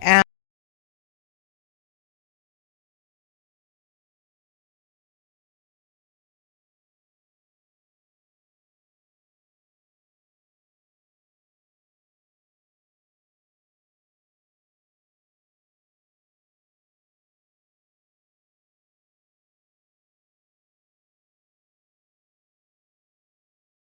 And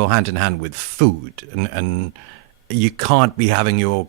go hand in hand with food, and you can't be having your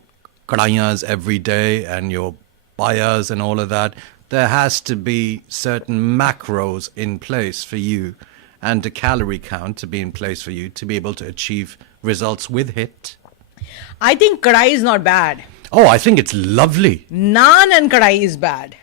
kadayas every day and your payas and all of that. There has to be certain macros in place for you and a calorie count to be in place for you to be able to achieve results with HIT. I think kadai is not bad. Oh, I think it's lovely. Naan and kadai is bad.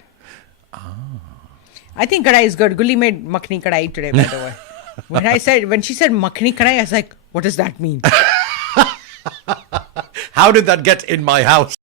I think kadai is good. Gulli made makhni kadai today, by the way. When she said makhni kadai, I was like, what does that mean? How did that get in my house?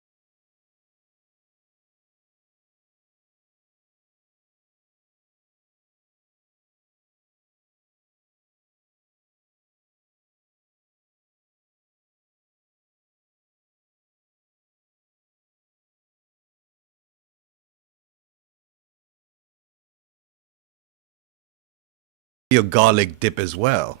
Your garlic dip as well.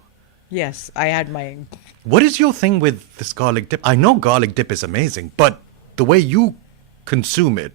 Yes, I had my. What is your thing with this garlic dip? I know garlic dip is amazing, but the way you consume it,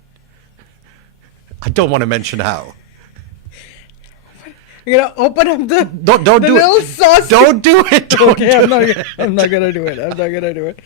I don't want to mention how. You're gonna open up the Don't the do little it. sauce. Don't do it. Don't Okay, do I'm not gonna do it. I'm not gonna do it.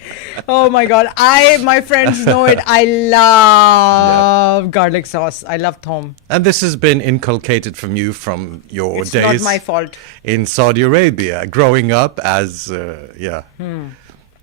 Oh my god, my friends know it. I love garlic sauce. I love thom. And this has been inculcated from you from your It's days not my fault. in Saudi Arabia, growing up as,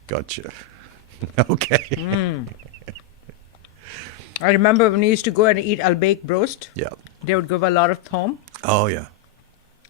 Gotcha. Okay. I remember when we used to go and eat al-baik roast. Yeah. They would give a lot of thom, Oh, yeah.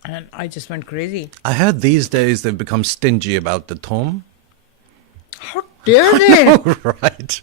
and I just went crazy. I heard these days they've become stingy about the tom. How dare they? Oh, right.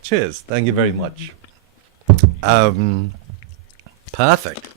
Cheers. Thank you very much. Perfect.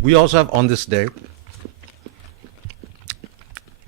We also have on this day,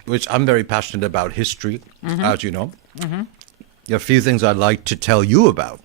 which I'm very passionate about, history, as you know. There are a few things I'd like to tell you about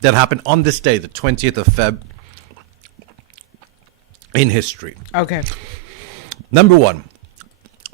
that happened on this day, the 20th of Feb, in history. Okay. Number one,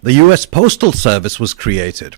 the U.S. Postal Service was created.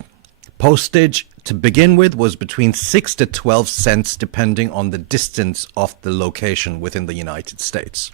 Postage, to begin with, was between 6 to 12 cents, depending on the distance of the location within the United States.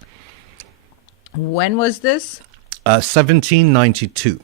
When was this? 1792.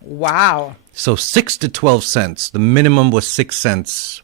Wow. So 6 to 12 cents. The minimum was 6 cents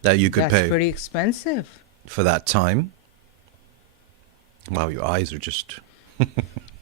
that you could That's pay pretty expensive. for that time. Wow, your eyes are just...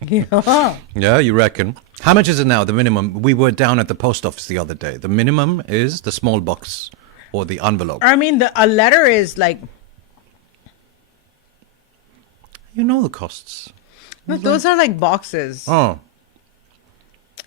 Yeah. Yeah, you reckon. How much is it now, the minimum? We were down at the post office the other day. The minimum is the small box or the envelope. I mean, a letter is like... You know the costs. No, those are like boxes. Oh.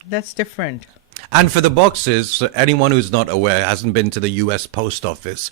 That's different. And for the boxes, so anyone who's not aware, hasn't been to the US post office,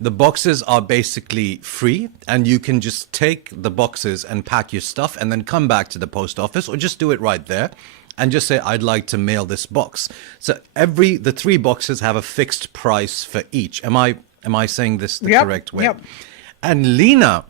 the boxes are basically free, and you can just take the boxes and pack your stuff and then come back to the post office, or just do it right there and just say, I'd like to mail this box. So the 3 boxes have a fixed price for each. Am I saying this the correct way? Yep. And Leena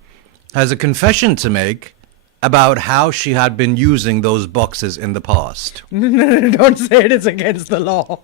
has a confession to make about how she had been using those boxes in the past. Don't say it. It's against the law.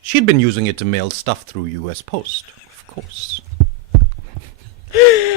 She'd been using it to mail stuff through US Post, of course.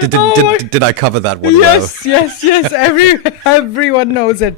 Did I cover that one Yes, well? yes. Everyone knows it.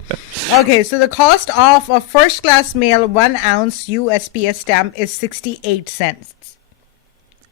Okay, so the cost of a first class mail 1 ounce USPS stamp is 68 cents.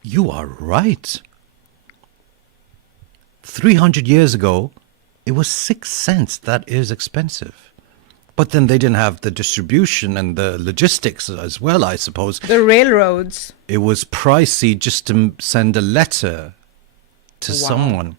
You are right. 300 years ago, it was 6 cents. That is expensive. But then they didn't have the distribution and the logistics as well, I suppose. The railroads. It was pricey just to send a letter to someone.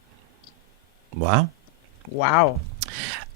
Wow. Wow.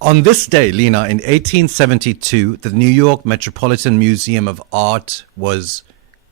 On this day, Leena, in 1872, the New York Metropolitan Museum of Art was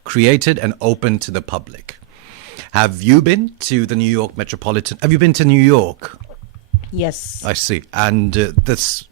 created and opened to the public. Have you been to the New York Metropolitan? Have you been to New York? Yes. I see. And this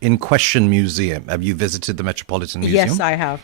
in question museum, have you visited the Metropolitan Museum? Yes, I have.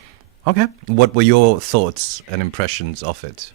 Okay. What were your thoughts and impressions of it?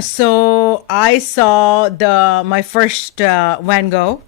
So I saw my first Van Gogh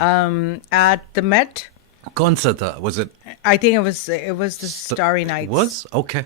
at the Met. Concert, was it? I think it was the Starry Nights. Was? Okay.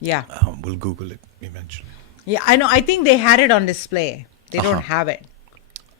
Yeah. We'll Google it eventually. Yeah, I know. I think they had it on display. They don't have it.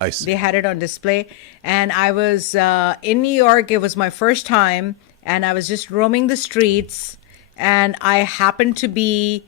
I see. They had it on display. And I was in New York. It was my first time. And I was just roaming the streets. And I happened to be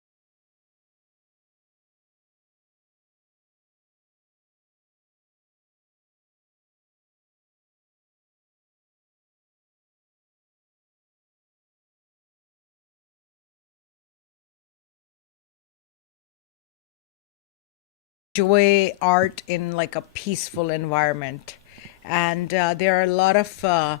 enjoy art in like a peaceful environment. And there are a lot of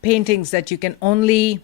paintings that you can only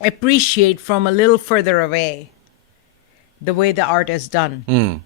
appreciate from a little further away, the way the art is done.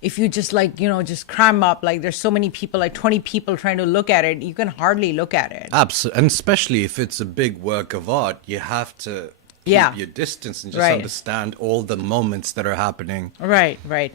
If you just like, just cram up, like there's so many people, like 20 people trying to look at it, you can hardly look at it. Absolutely. And especially if it's a big work of art, you have to keep Yeah. your distance and just Right. understand all the moments that are happening. Right, right.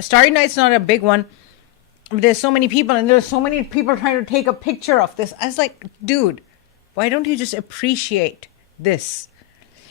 Starry Night's not a big one. There's so many people, and there's so many people trying to take a picture of this. I was like, dude, why don't you just appreciate this?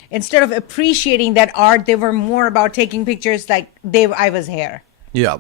Instead of appreciating that art, they were more about taking pictures like I was here. Yeah.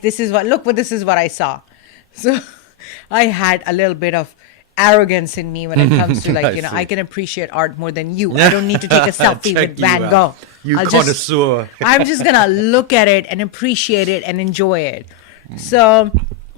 This is what I saw. So I had a little bit of arrogance in me when it comes to like, I can appreciate art more than you. I don't need to take a selfie Check with you Van out. Gogh. You I'll connoisseur. I'm just gonna look at it and appreciate it and enjoy it. So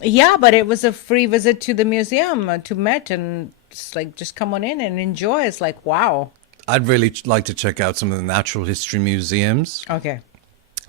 yeah, but it was a free visit to the museum, to Met, and just come on in and enjoy. It's like, wow. I'd really like to check out some of the natural history museums. Okay.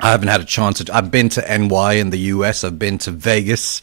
I haven't had a chance to. I've been to NY in the US. I've been to Vegas.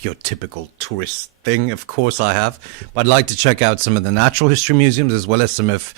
Your typical tourist thing, of course I have. But I'd like to check out some of the natural history museums as well as some of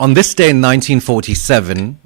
on this day in 1947,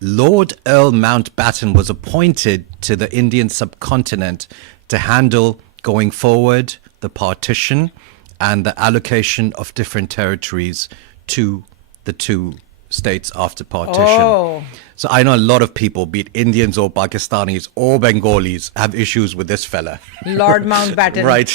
Lord Earl Mountbatten was appointed to the Indian subcontinent to handle going forward the partition and the allocation of different territories to the two states after partition. Oh. So I know a lot of people, be it Indians or Pakistanis or Bengalis, have issues with this fella. Lord Mountbatten. Right.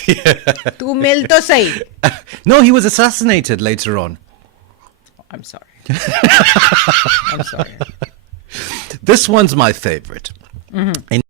Tu mil to say. No, he was assassinated later on. I'm sorry. I'm sorry. This one's my favorite. In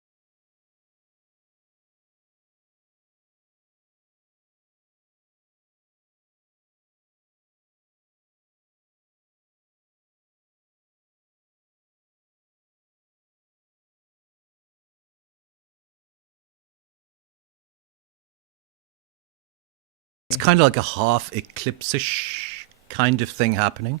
it's kind of like a half eclipse-ish kind of thing happening.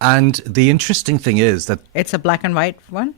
And the interesting thing is that It's a black and white one.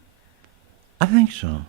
I think so.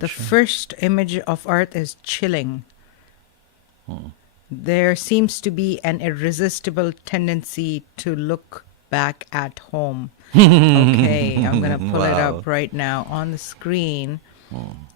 The first image of Earth is chilling. There seems to be an irresistible tendency to look back at home. Okay, I'm going to pull it Wow. up right now on the screen.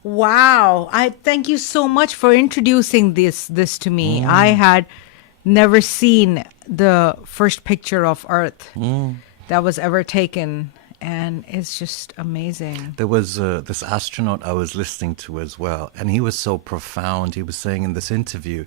Wow, I thank you so much for introducing this to me. I had never seen the first picture of Earth that was ever taken, and it's just amazing. There was this astronaut I was listening to as well, and he was so profound. He was saying in this interview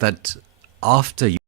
that after you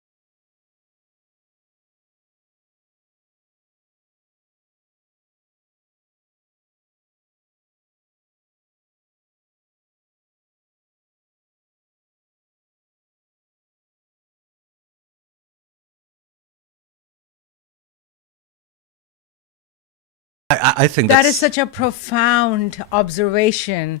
I think That that's is such a profound observation.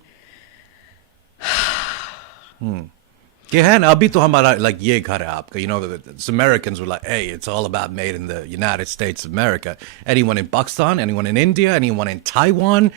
कि है ना अभी तो हमारा like ये घर है आपका you know the Americans were like hey it's all about made in the United States of America anyone in Pakistan anyone in India anyone in Taiwan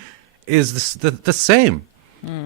is the same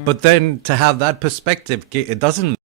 but then to have that perspective it doesn't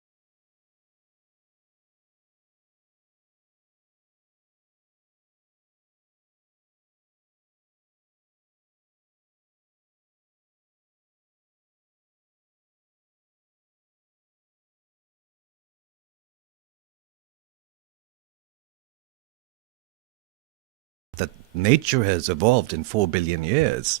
that nature has evolved in 4 billion years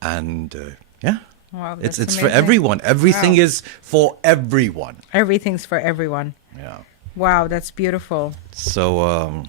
and yeah Wow, it's that's for amazing. everyone everything Wow. is for everyone Everything's for everyone. yeah Wow, that's beautiful. so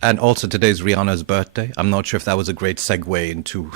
and also today's Rihanna's birthday I'm not sure if that was a great segue into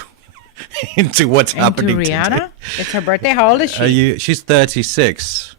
into what's And to happening Rihanna, today. it's her birthday. How old is she? She's 36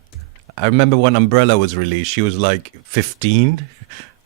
I remember when Umbrella was released she was like 15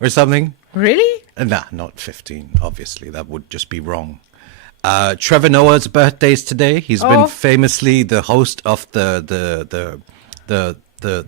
or something. Really? Nah, not 15. Obviously, that would just be wrong. Trevor Noah's birthday is today. He's been famously the host of the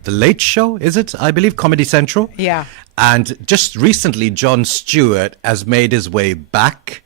Late Show, is it? I believe Comedy Central. Yeah. And just recently, Jon Stewart has made his way back,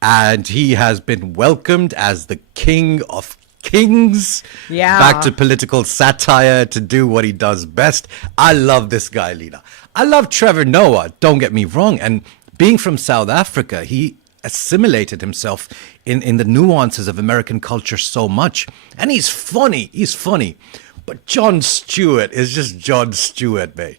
and he has been welcomed as the King of Kings. Yeah. Back to political satire to do what he does best. I love this guy, Leena. I love Trevor Noah, don't get me wrong. And being from South Africa, he assimilated himself in the nuances of American culture so much. And he's funny. He's funny. But Jon Stewart is just Jon Stewart, mate.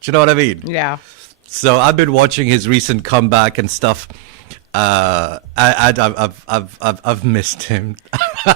Do you know what I mean? Yeah. So I've been watching his recent comeback and stuff. I've missed him.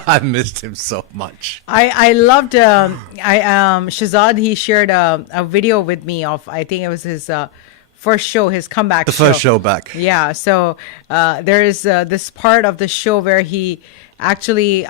I've missed him so much. I loved Shehzad. He shared a video with me of I think it was his first show, his comeback. The first show back. Yeah. So there is this part of the show where he actually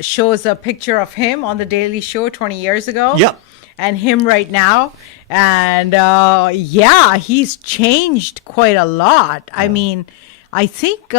shows a picture of him on the Daily Show 20 years ago. Yep. And him right now. And yeah, he's changed quite a lot. I mean, I think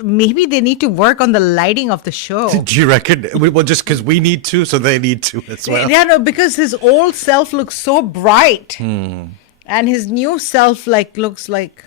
maybe they need to work on the lighting of the show. Do you reckon? Well, just because we need to, so they need to as well. Yeah, no, because his old self looks so bright. And his new self looks like...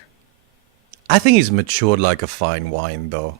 I think he's matured like a fine wine, though.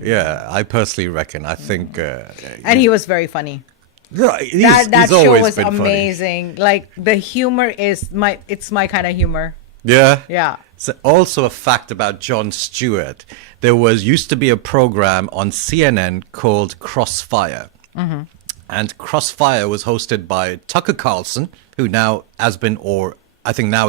Yeah, I personally reckon. I think... and he was very funny. Yeah, That he's show always was been funny. amazing. Like, the humor is it's my kind of humor. Yeah. Yeah. So also a fact about Jon Stewart. There used to be a program on CNN called Crossfire. And Crossfire was hosted by Tucker Carlson, who now has been, or I think now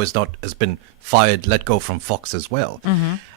has been fired, let go from Fox as well.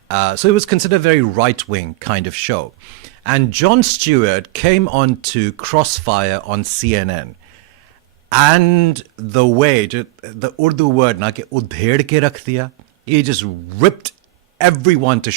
So it was considered a very right-wing kind of show. And Jon Stewart came on to Crossfire on CNN. And the way, the Urdu word, na ke udher ke rakh diya, he just ripped everyone to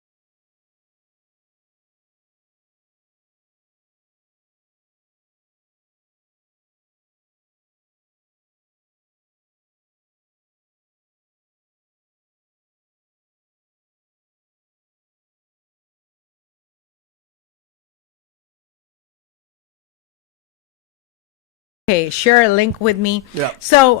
Okay, share a link with me. Yeah. So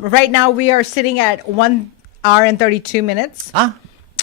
right now we are sitting at 1 hour and 32 minutes.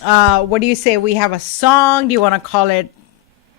What do you say? We have a song. Do you want to call it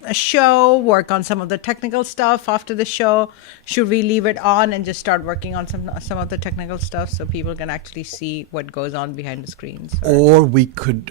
a show? Work on some of the technical stuff after the show? Should we leave it on and just start working on some of the technical stuff so people can actually see what goes on behind the screens? Or we could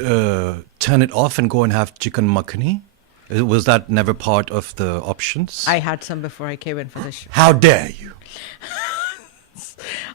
turn it off and go and have chicken makhani. Was that never part of the options? I had some before I came in for the show. How dare you?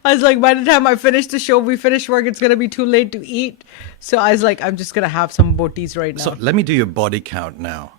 I was like, by the time I finish the show, we finish work, it's going to be too late to eat. So I was like, I'm just going to have some botis right now. So let me do your body count now.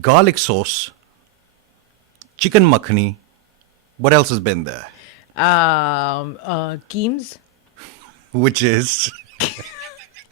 Garlic sauce, chicken makhani. What else has been there? Keems. Which is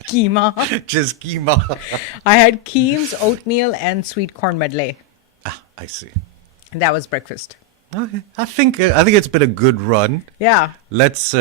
Keema. Just keema. I had Keem's, oatmeal, and sweet corn medley. Ah, I see. And that was breakfast. Okay. I think it's been a good run. Yeah. Let's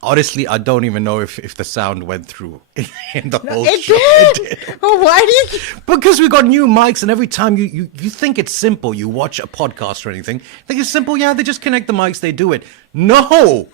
honestly, I don't even know if the sound went through in the whole It show. did. Oh, why do you? Because we got new mics, and every time you think it's simple, you watch a podcast or anything, think it's simple. Yeah, they just connect the mics, they do it. No,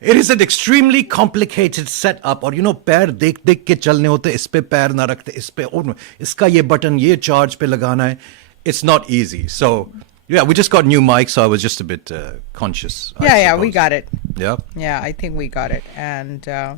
it is an extremely complicated setup. और पैर देख के चलने होते, इस पे पैर ना रखते, इस पे और इसका ये बटन ये charge पे लगाना है. It's not easy. So yeah, we just got new mics, so I was just a bit conscious. Yeah, we got it. Yeah. Yeah, I think we got it, and I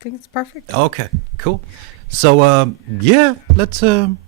think it's perfect. Okay, cool. So yeah, let's. Can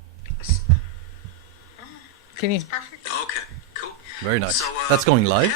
you? Okay, cool. Very nice. So, that's going live.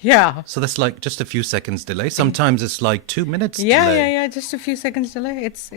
Yeah. So that's like just a few seconds delay. Sometimes it's like 2 minutes Yeah, delay. yeah. Just a few seconds delay. It's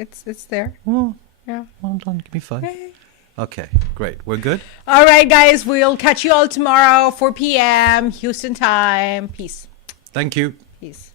there. Oh, Yeah. hold on, give me 5. Yay. Okay, great. We're good? All right, guys. We'll catch you all tomorrow, 4 p.m. Houston time. Peace. Thank you. Peace.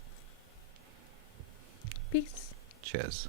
Peace. Cheers.